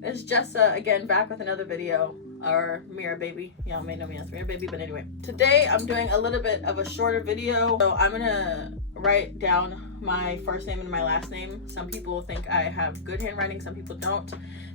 It's Jessa again, back with another video, or Mira Baby. Y'all may know me as Mira Baby, but anyway. Today I'm doing a little bit of a shorter video. So I'm gonna write down my first name and my last name. Some people think I have good handwriting, some people don't.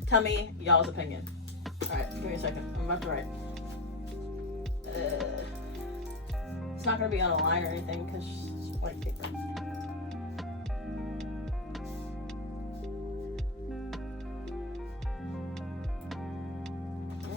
Tell me y'all's opinion. Alright, give me a second. I'm about to write. It's not gonna be on a line or anything because it's white paper.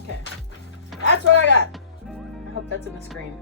Okay, that's what I got. I hope that's in the screen.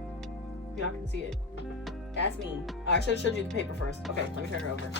Y'all can see it. That's me. Oh, I should have showed you the paper first. Okay, let me turn it over.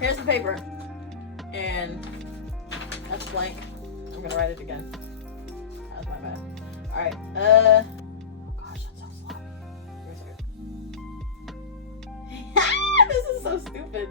Here's the paper, and that's blank. I'm gonna write it again. That was my bad. All right. Oh gosh, that sounds sloppy. Wait a second. This is so stupid.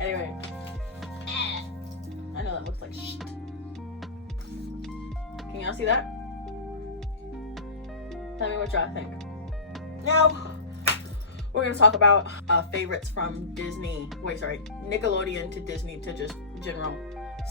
Anyway, I know that looks like shit. Can y'all see that? Tell me what y'all think. Now, we're gonna talk about favorites from Disney. Wait, sorry, Nickelodeon to Disney to just general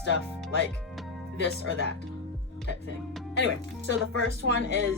stuff like this or that type thing. Anyway, so the first one is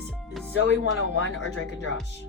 Zoe 101 or Drake and Josh.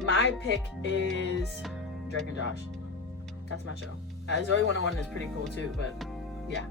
My pick is Drake and Josh. That's my show. Zoe 101 is pretty cool too, but yeah.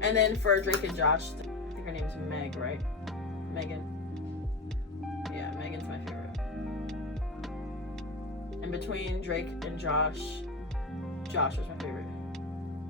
And then for Drake and Josh, I think her name is Meg, right? Megan. Yeah, Megan's my favorite. And between Drake and Josh, Josh was my favorite.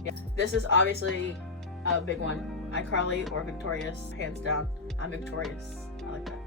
Yeah, this is obviously a big one. iCarly or Victorious, hands down. I'm Victorious. I like that.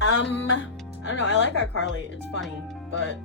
I don't know. I like iCarly. It's funny, but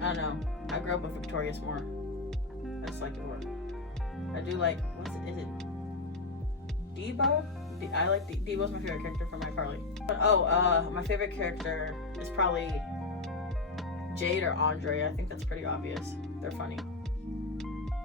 I don't know. I grew up with Victorious more. I just like it more. I do like, is it Debo? I like Debo's my favorite character from iCarly. But my favorite character is probably Jade or Andre. I think that's pretty obvious. They're funny.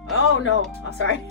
Oh no, I'm sorry.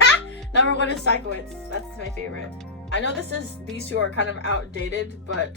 Number one is Psychowitz. That's my favorite. I know these two are kind of outdated, but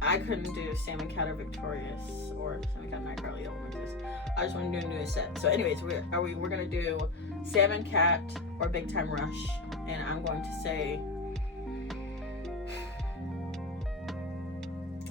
I couldn't do Sam and Cat or Victorious or Sam and Cat and iCarly. That won't exist. I just want to do a new set. So anyways, we're gonna do Sam and Cat or Big Time Rush, and I'm going to say,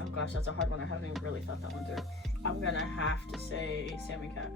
oh gosh, that's a hard one. I haven't even really thought that one through. I'm gonna have to say Sam and Cat.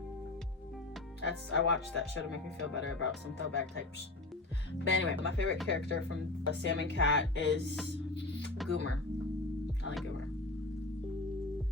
I watched that show to make me feel better about some throwback types. But anyway, my favorite character from Sam and Cat is Goomer. I like Goomer.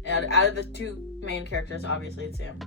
And out of the two main characters, obviously it's Sam.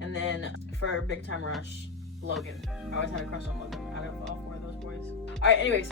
And then for Big Time Rush, Logan. I always had a crush on Logan out of all four of those boys. Alright, anyways,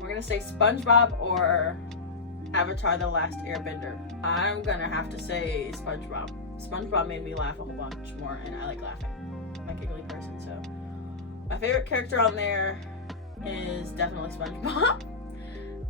we're gonna say SpongeBob or Avatar: The Last Airbender. I'm gonna have to say SpongeBob. SpongeBob made me laugh a whole bunch more, and I like laughing. I'm a giggly person, so. My favorite character on there is definitely SpongeBob.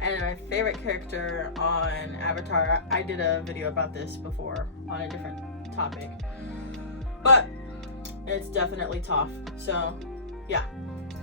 And my favorite character on Avatar, I did a video about this before on a different topic. But it's definitely Toph. So, yeah,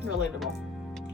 relatable.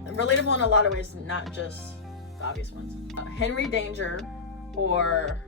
Relatable in a lot of ways, not just the obvious ones. Henry Danger or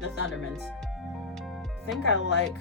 the Thundermans. I think I like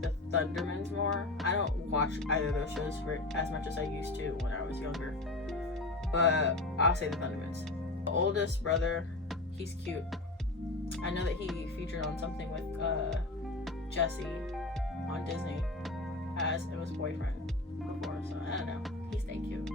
the Thundermans more. I don't watch either of those shows for as much as I used to when I was younger. But I'll say the Thundermans. The oldest brother, he's cute. I know that he featured on something with Jessie on Disney as it was boyfriend before, so I don't know. He stayed cute.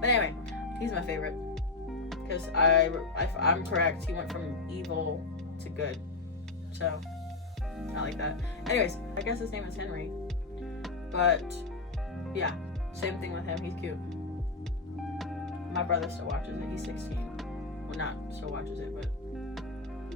But anyway, he's my favorite. Because if I'm correct, he went from evil to good. So, I like that. Anyways, I guess his name is Henry. But, yeah, same thing with him. He's cute. My brother still watches it. He's 16. Well, not still watches it, but,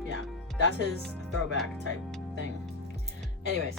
yeah. That's his throwback type thing. Anyways,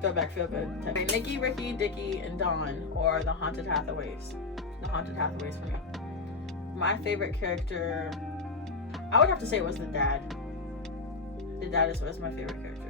throwback feel good type. Okay, Nikki, Ricky, Dickie, and Dawn, or the Haunted Hathaways. The Haunted Hathaways for me. My favorite character, I would have to say it was the dad. The dad was my favorite character.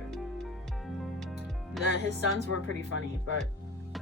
His sons were pretty funny, but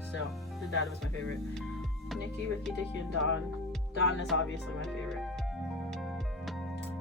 still, the dad was my favorite. Nikki, Ricky, Dickie, and Dawn. Dawn is obviously my favorite.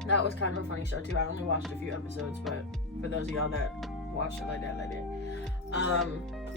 That was kind of a funny show too. I only watched a few episodes, but for those of y'all that watched it like that.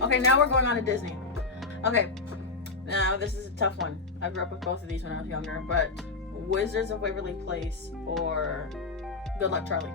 Okay, now we're going on to Disney. Okay, now this is a tough one. I grew up with both of these when I was younger, but Wizards of Waverly Place or Good Luck Charlie.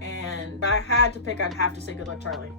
And if I had to pick, I'd have to say Good Luck Charlie.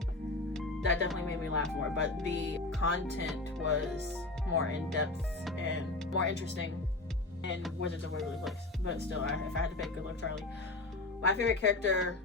That definitely made me laugh more, but the content was more in-depth and more interesting in Wizards of Waverly Place. But still, if I had to pick Good Luck Charlie. My favorite character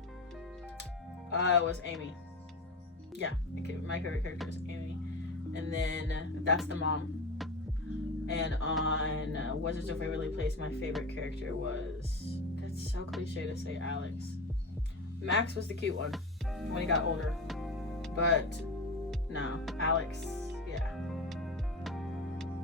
was Amy. Yeah, my favorite character is Amy. And then that's the mom. And on Wizards of Waverly Place, my favorite character was, that's so cliche to say, Alex. Max was the cute one when he got older. But no, Alex, yeah.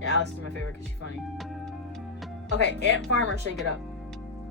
Yeah, Alex is my favorite because she's funny. Okay, Ant Farmer, Shake It Up.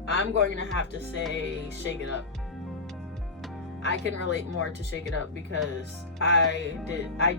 I'm going to have to say Shake It Up. I can relate more to Shake It Up because I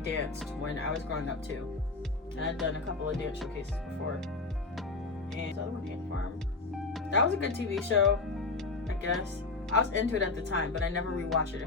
danced when I was growing up too. And I've done a couple of dance showcases before. And the other one, Ant Farm. That was a good TV show, I guess. I was into it at the time, but I never rewatched it.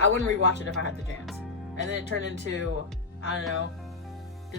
I wouldn't rewatch it if I had the chance. And then it turned into, I don't know,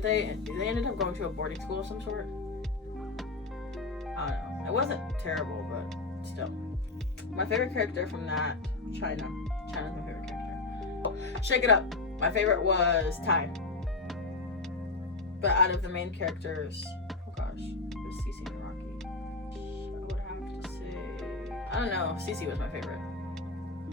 they ended up going to a boarding school of some sort? I don't know. It wasn't terrible, but still. My favorite character from that, China. China's my favorite character. Oh, Shake It Up. My favorite was Ty. But out of the main characters, oh gosh, it was Cece and Rocky. I would have to say, I don't know, Cece was my favorite.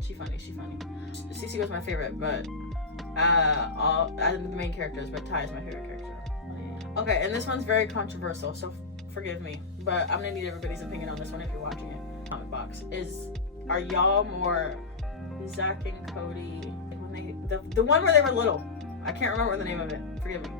She funny. Cece was my favorite, but all out of the main characters, but Ty is my favorite character. Okay, and this one's very controversial, so forgive me, but I'm gonna need everybody's opinion on this one if you're watching it. Comment box. Are y'all more Zach and Cody when the one where they were little? I can't remember the name of it. Forgive me.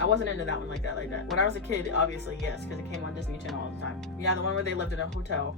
I wasn't into that one like that. When I was a kid, obviously yes, because it came on Disney Channel all the time. Yeah, the one where they lived in a hotel,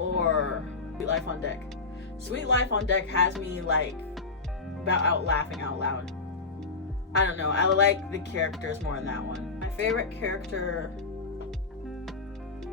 or Sweet Life on Deck. Sweet Life on Deck has me like about out laughing out loud. I don't know. I like the characters more in that one. My favorite character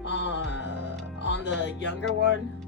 on the younger one.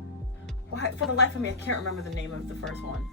Why, for the life of me, I can't remember the name of the first one.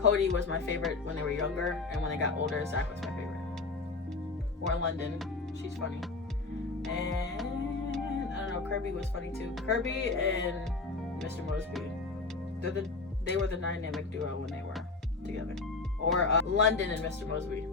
Cody was my favorite when they were younger, and when they got older, Zach was my favorite. Or London, she's funny. And I don't know, Kirby was funny too. Kirby and Mr. Mosby. They were the dynamic duo when they were together. Or London and Mr. Mosby.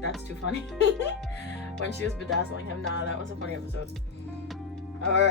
That's too funny. When she was bedazzling him. Nah, that was a funny episode. Or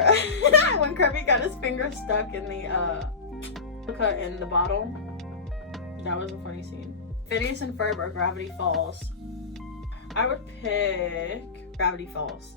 when Kirby got his finger stuck in the bottle. That was a funny scene. Phineas and Ferb or Gravity Falls. I would pick Gravity Falls.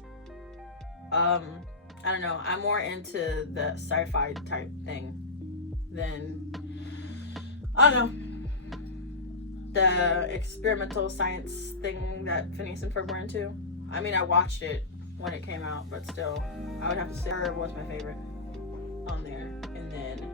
I don't know. I'm more into the sci-fi type thing than, I don't know, the experimental science thing that Phineas and Ferb were into. I mean, I watched it when it came out, but still, I would have to say Ferb was my favorite on there. And then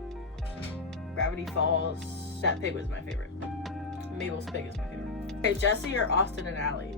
Gravity Falls, that pig was my favorite. Mabel's pig is my favorite. Okay, Jesse or Austin and Ally?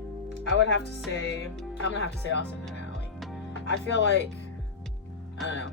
I would have to say, I'm gonna have to say Austin and Ally. I feel like, I don't know.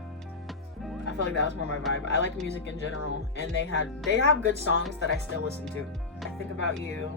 I feel like that was more my vibe. I like music in general, and they have good songs that I still listen to. I Think About You.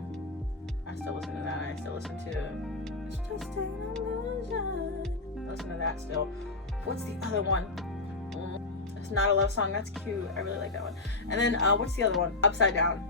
I still listen to that. I still listen to It's Just an Illusion. I listen to that still. What's the other one? It's Not a Love Song. That's cute. I really like that one. And then what's the other one? Upside Down.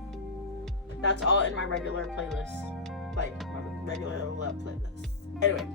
That's all in my regular playlist. Like my regular love playlist. Anyway,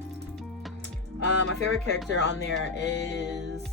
my favorite character on there is,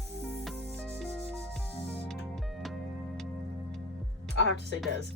I'll have to say Des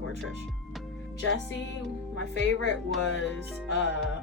or Trish. Jesse, my favorite was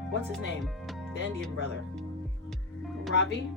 what's his name? The Indian brother. Robbie?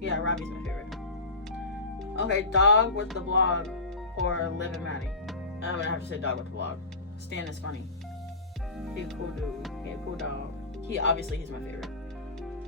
Yeah, Robbie's my favorite. Okay, Dog with the Blog or Liv and Maddie. I'm gonna have to say Dog with the Blog. Stan is funny. He's a cool dude. He's a cool dog. He's my favorite.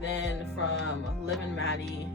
Then from Liv and Maddie,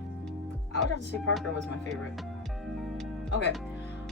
I would have to say Parker was my favorite. Okay.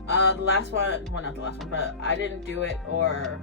The last one, well, not the last one, but I Didn't Do It or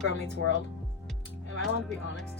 Girl Meets World. Am I allowed to be honest?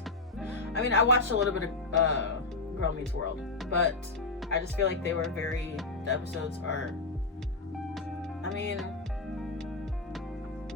I mean, I watched a little bit of Girl Meets World, but I just feel like the episodes are, I mean,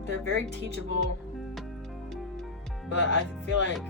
they're very teachable, but I feel like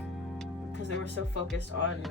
because they were so focused on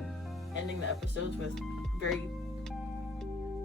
ending the episodes with very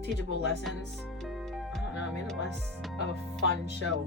teachable lessons, I don't know, it made it less of a fun show.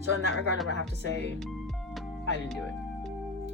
So in that regard, I'm gonna have to say I didn't do it,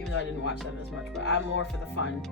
even though I didn't watch that as much. But I'm more for the fun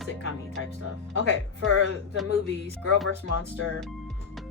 sitcom-y type stuff. Okay, for the movies, Girl vs. Monster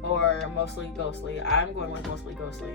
or Mostly Ghostly, I'm going with Mostly Ghostly.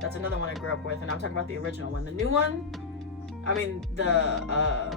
That's another one I grew up with, and I'm talking about the original one. The new one, I mean the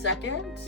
second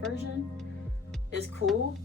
version is cool.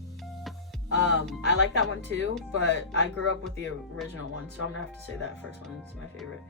I like that one too, but I grew up with the original one, so I'm gonna have to say that first one is my favorite.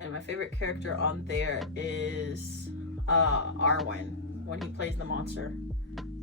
And my favorite character on there is Arwen, when he plays the monster.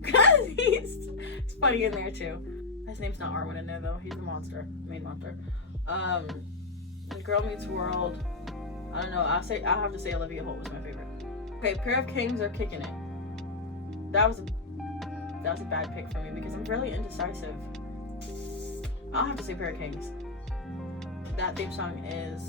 Cause he's funny in there too. His name's not Arwen in there though, he's the monster, main monster. And Girl Meets World, I don't know, I'll have to say Olivia Holt was my favorite. Okay, Pair of Kings or Kicking It. That was a bad pick for me because I'm really indecisive. I'll have to say Pair of Kings. That theme song is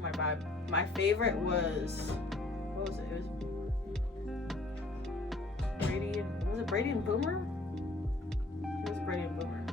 my vibe. My favorite was, what was it? Was it Brady and Boomer? It was Brady and Boomer.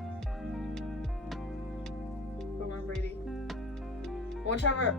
Boomer and Brady. Whichever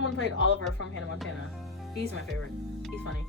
one played Oliver from Hannah Montana. He's my favorite. He's funny.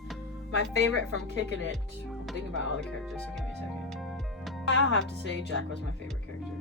My favorite from Kickin' It, I'm thinking about all the characters, so give me a second. I'll have to say Jack was my favorite character.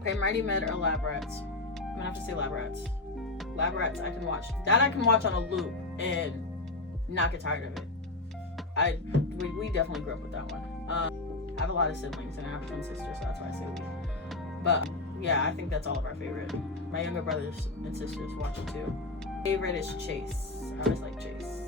Okay, Mighty Med or Lab Rats? I'm gonna have to say Lab Rats. Lab Rats I can watch on a loop and not get tired of it. We definitely grew up with that one. I have a lot of siblings and I have a twin sister, so that's why I say we. But yeah, I think that's all of our favorite. My younger brothers and sisters watch it too. Favorite is Chase. I always like Chase.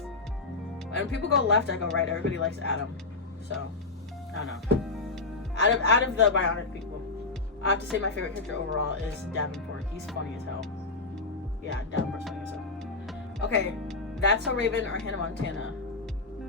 When people go left, I go right. Everybody likes Adam. So, I don't know. Out of the Bionic people, I have to say my favorite character overall is Davenport. He's funny as hell. Yeah, Davenport's funny as hell. Okay, That's So Raven or Hannah Montana?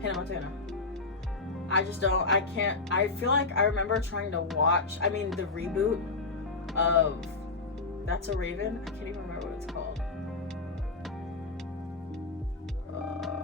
Hannah Montana. I feel like I remember trying to watch, the reboot of That's So Raven. I can't even remember what it's called.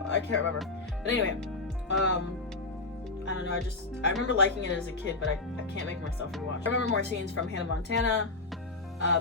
I can't remember. But anyway, I don't know, I remember liking it as a kid, but I can't make myself rewatch. I remember more scenes from Hannah Montana,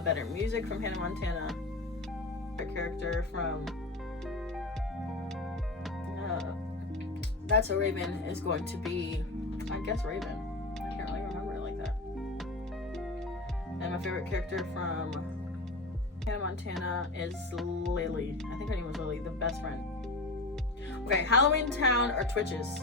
better music from Hannah Montana, a character from That's So Raven is going to be, I guess, Raven. I can't really remember it like that. And my favorite character from Hannah Montana is Lily. I think her name was Lily, the best friend. Okay, Halloween Town or Twitches?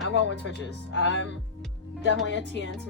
I'm going with Twitches. I'm definitely a Tia and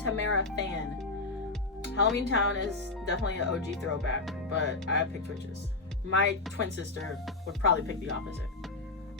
Tamara fan. Halloween Town is definitely an OG throwback, but I pick Twitches. My twin sister would probably pick the opposite.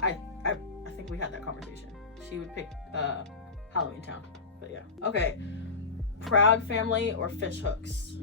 I think we had that conversation. She would pick Halloween Town, but yeah. Okay, Proud Family or Fish Hooks?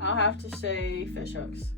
I'll have to say Fish Hooks.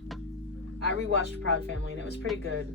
I rewatched Proud Family and it was pretty good.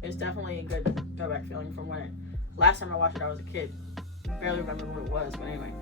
It's definitely a good throwback feeling from last time I watched it, I was a kid. Barely remember what it was, but anyway.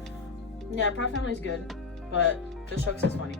Yeah, Proud Family's good, but Fish Hooks is funny.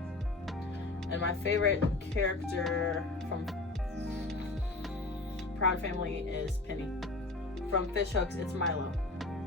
And my favorite character from Proud Family is Penny. From Fish Hooks, it's Milo.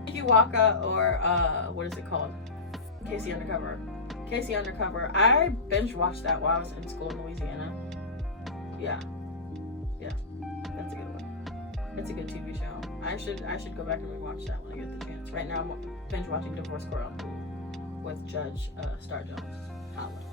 Wiki Waka or, what is it called? Casey Undercover. Casey Undercover. I binge watched that while I was in school in Louisiana. Yeah. That's a good one. It's a good TV show. I should go back and rewatch that when I get the chance. Right now I'm binge watching Divorce Court with Judge Star Jones. Holland.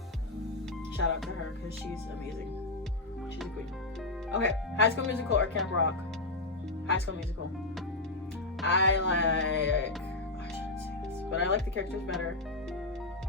Shout out to her because she's amazing. She's a queen. Okay, High School Musical or Camp Rock? High School Musical. I shouldn't say this, but I like the characters better.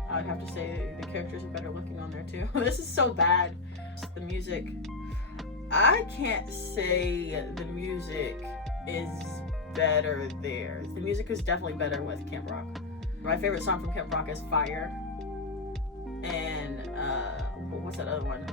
I would have to say the characters are better looking on there too. This is so bad. The music. I can't say the music is better there. The music is definitely better with Camp Rock. My favorite song from Camp Rock is Fire. And what's that other one?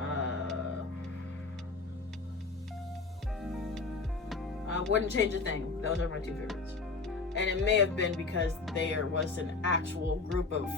Wouldn't Change a Thing. Those are my two favorites. And it may have been because there was an actual group of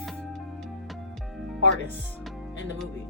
artists in the movie.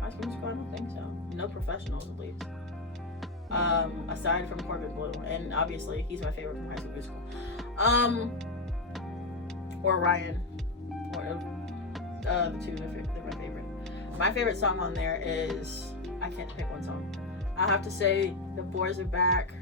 High School Musical? I don't think so. no professionals at least. Aside from Corbin Blue, and obviously he's my favorite from High School Musical. Or Ryan, or the two, they're my favorite. My favorite song on there is, I can't pick one song. I have to say The Boys Are Back,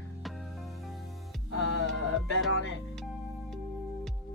Bet on It,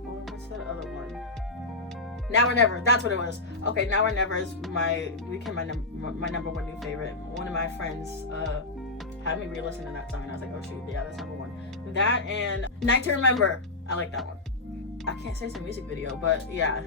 or what's that other one? Now or Never, that's what it was. Okay, Now or Never is became my number one new favorite. One of my friends had me re-listen to that song, and I was like, oh shoot, yeah, that's number one. That and Night to Remember, I like that one. I can't say it's a music video, but yeah,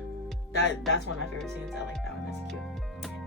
that's one of my favorite scenes. I like that one. That's cute.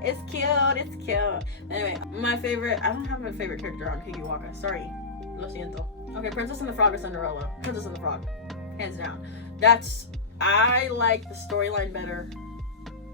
It's cute. It's cute. Anyway, my favorite. I don't have a favorite character on Kikiwaka. Sorry. Lo siento. Okay, Princess and the Frog or Cinderella. Princess and the Frog, hands down. I like the storyline better.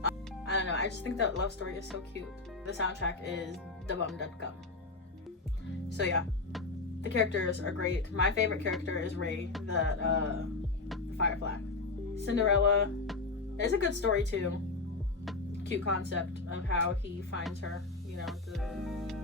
I don't know. I just think that love story is so cute. The soundtrack is thebum.com. So yeah, the characters are great. My favorite character is Ray, the Firefly. Cinderella is a good story too. Cute concept of how he finds her, you know, the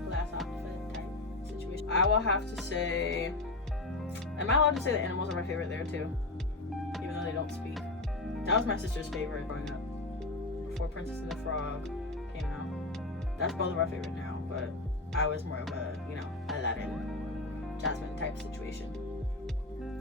glass outfit type situation. I will have to say, am I allowed to say the animals are my favorite there too? Even though they don't speak. That was my sister's favorite growing up. Before Princess and the Frog came out. That's both of our favorite now, but I was more of a, you know, Aladdin, Jasmine type situation.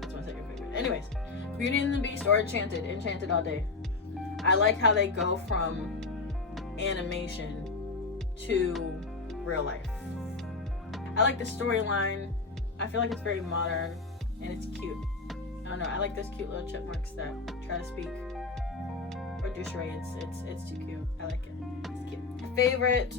That's my second favorite. Anyways, Beauty and the Beast or Enchanted. Enchanted all day. I like how they go from animation to real life. I like the storyline. I feel like it's very modern and it's cute. I don't know. I like those cute little chipmunks that try to speak or do charades. It's too cute. I like it. It's cute. Favorite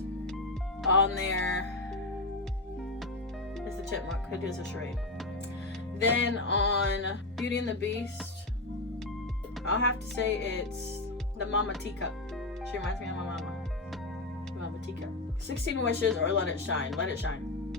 on there is the chipmunk who does a charade. Then on Beauty and the Beast, I'll have to say it's the Mama Teacup. She reminds me of my mama. Mama Teacup. 16 Wishes or Let It Shine. Let It Shine.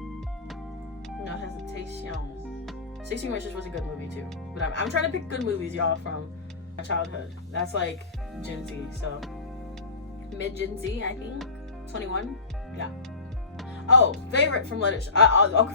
No hesitation. 16 Wishes was a good movie too. But I'm trying to pick good movies, y'all, from my childhood. That's like Gen Z, so mid Gen Z, I think. 21. Yeah. Oh, favorite from Let It Shine.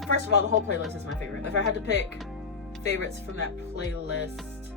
First of all, the whole playlist is my favorite. If I had to pick favorites from that playlist,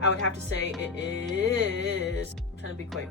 I would have to say it is, I'm trying to be quick,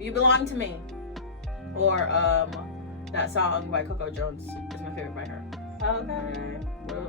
You Belong to Me, or that song by Coco Jones is my favorite by her. Okay,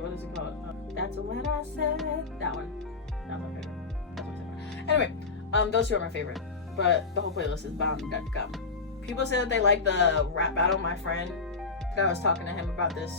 what is it called? That's What I Said. That one. Not my favorite. That's my favorite. Anyway, those two are my favorite, but the whole playlist is bomb.com. People say that they like the rap battle. My friend, I was talking to him about this,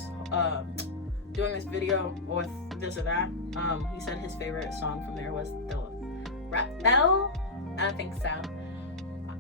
doing this video with this or that. He said his favorite song from there was the rap battle. I think so.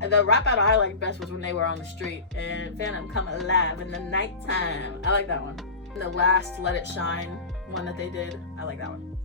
The rap battle I liked best was when they were on the street and Phantom Come Alive in the nighttime. I like that one. The last Let It Shine one that they did, I like that one.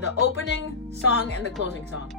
The opening song and the closing song.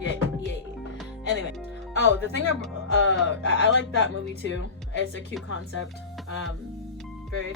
Yay. Anyway, the thing I like that movie too. It's a cute concept. Very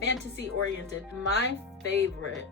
fantasy oriented. My favorite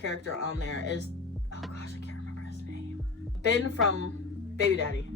character on there is, oh gosh, I can't remember his name. Ben from Baby Daddy.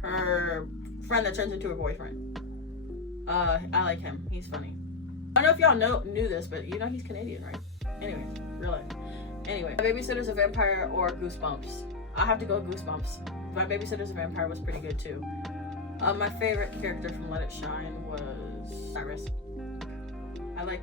Her friend that turns into her boyfriend. I like him. He's funny. I don't know if y'all knew this, but you know he's Canadian, right? Anyways, real life. Anyway, My Babysitter's a Vampire or Goosebumps. I have to go Goosebumps. My Babysitter's a Vampire was pretty good too. My favorite character from Let It Shine was Cyrus. I like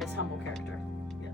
his humble character. Yeah.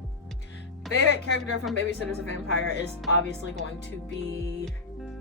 Favorite character from Babysitter's a Vampire is obviously going to be,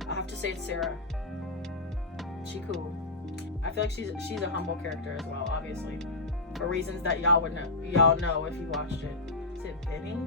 I have to say it's Sarah. She cool. I feel like she's a humble character as well, obviously, for reasons that y'all know if you watched it. Is it Benny?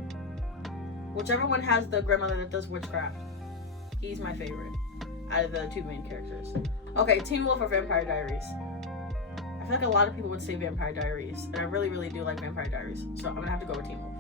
Whichever one has the grandmother that does witchcraft. He's my favorite out of the two main characters. Okay, Teen Wolf or Vampire Diaries? I feel like a lot of people would say Vampire Diaries, and I really, really do like Vampire Diaries, so I'm gonna have to go with Teen Wolf.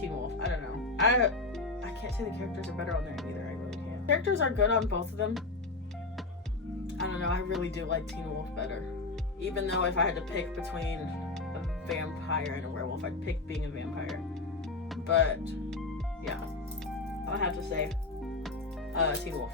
Teen Wolf, I don't know. I can't say the characters are better on there either, I really can't. Characters are good on both of them. I don't know, I really do like Teen Wolf better. Even though if I had to pick between a vampire and a werewolf, I'd pick being a vampire. But, yeah, I'll have to say Teen Wolf.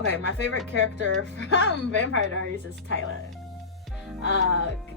Okay, my favorite character from Vampire Diaries is Tyler.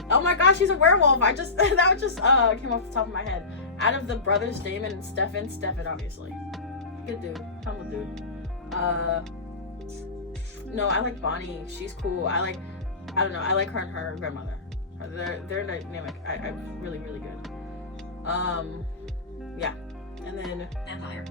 Oh my gosh, he's a werewolf. That just came off the top of my head. Out of the brothers, Damon and Stefan obviously. Good dude, humble dude. No, I like Bonnie. She's cool. I don't know. I like her and her grandmother. They're dynamic. I really good. Yeah. And then Vampire.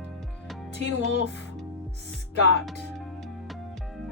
Teen Wolf, Scott. I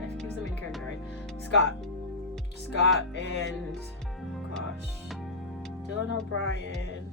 think he was the main character, right? Scott and gosh, Dylan O'Brien.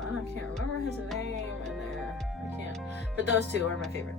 I can't remember his name in there. I can't. But those two are my favorite.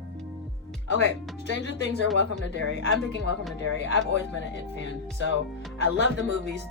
Okay, Stranger Things or Welcome to Derry. I'm picking Welcome to Derry. I've always been an It fan, so I love the movies.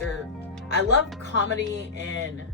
I love comedy and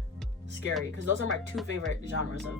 scary because those are my two favorite genres of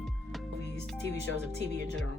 movies, TV shows, of TV in general.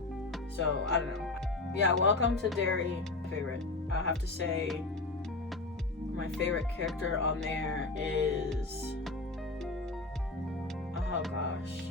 So I don't know. Yeah, Welcome to Derry, favorite. I'll have to say my favorite character on there is, oh gosh,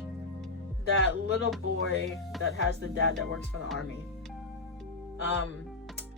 that little boy that has the dad that works for the army.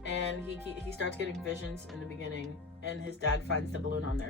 And he starts getting visions in the beginning, and his dad finds the balloon on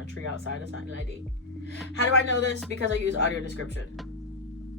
a tree outside. It's not an ID. How do I know this? Because I use audio description.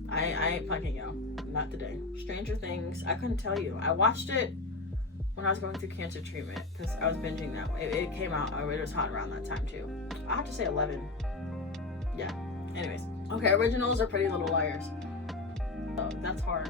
I ain't punking y'all. Not today. Stranger Things, I couldn't tell you. I watched it when I was going through cancer treatment because I was binging that way. It came out, it was hot around that time too. I have to say 11. Yeah. Anyways. Okay, originals are Pretty Little Liars. Oh, that's hard.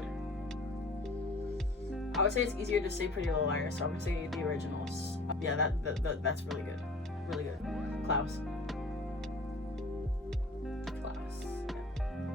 I would say it's easier to say Pretty Little Liars, so I'm gonna say the originals. Yeah, that's really good. Really good. Klaus.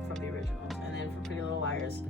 From the originals. And then for Pretty Little Liars,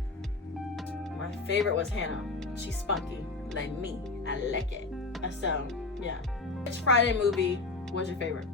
my favorite was Hannah. She's spunky, like me. I like it. So, yeah. Which Friday movie was your favorite?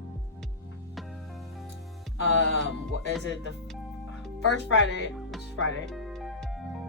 Is it the first Friday, which is Friday?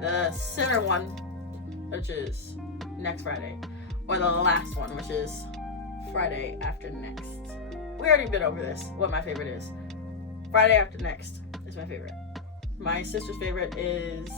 The center one, which is next Friday, or the last one, which is Friday after next? We already been over this, what my favorite is. Friday after next is my favorite. My sister's favorite is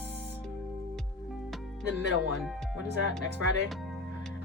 the middle one. What is that? Next Friday?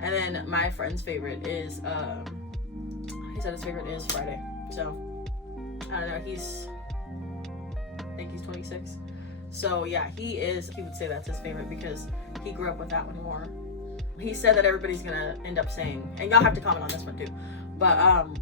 And then my friend's favorite is, he said his favorite is Friday. So, I don't know, I think he's 26. So yeah, he would say that's his favorite because he grew up with that one more. He said that everybody's gonna end up saying, and y'all have to comment on this one too, but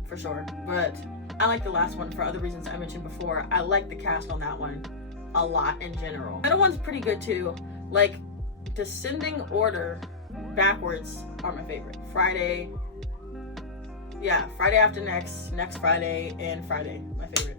for sure. But I like the last one for other reasons I mentioned before. I like the cast on that one a lot in general. The other one's pretty good too. Like, descending order backwards are my favorite. Friday after next Friday, and Friday, my favorite.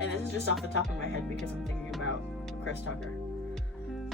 And this is just off the top of my head because I'm thinking about Chris Tucker.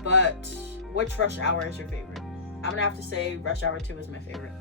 But which Rush Hour is your favorite? I'm gonna have to say Rush Hour 2 is my favorite.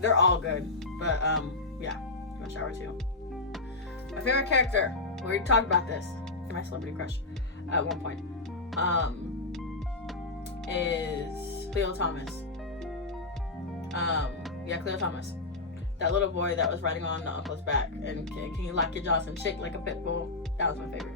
They're all good, but yeah, Rush Hour 2. My favorite character, we already talked about this, my celebrity crush at one point, is Cleo Thomas. Yeah, Cleo Thomas. That little boy that was riding on the uncle's back and can you lock your jaws and shake like a pit bull? That was my favorite.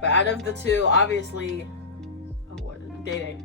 But out of the two, obviously, Day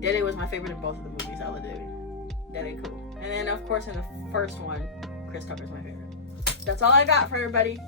Day was my favorite in both of the movies. I love Day cool. And then of course in the first one, Chris Tucker's my favorite. That's all I got for everybody.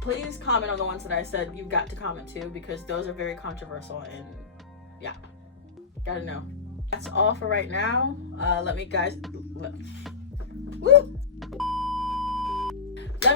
Please comment on the ones that I said you've got to comment too, because those are very controversial and yeah, gotta know. That's all for right now. Let me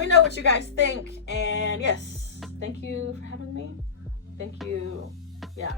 know what you guys think, and yes, thank you for having me. Thank you. Yeah.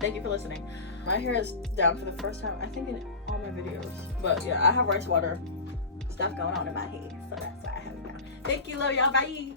Thank you for listening. My hair is down for the first time, I think, in all my videos. But yeah, I have rice water stuff going on in my hair, so that's why I have it down. Thank you, love y'all. Bye.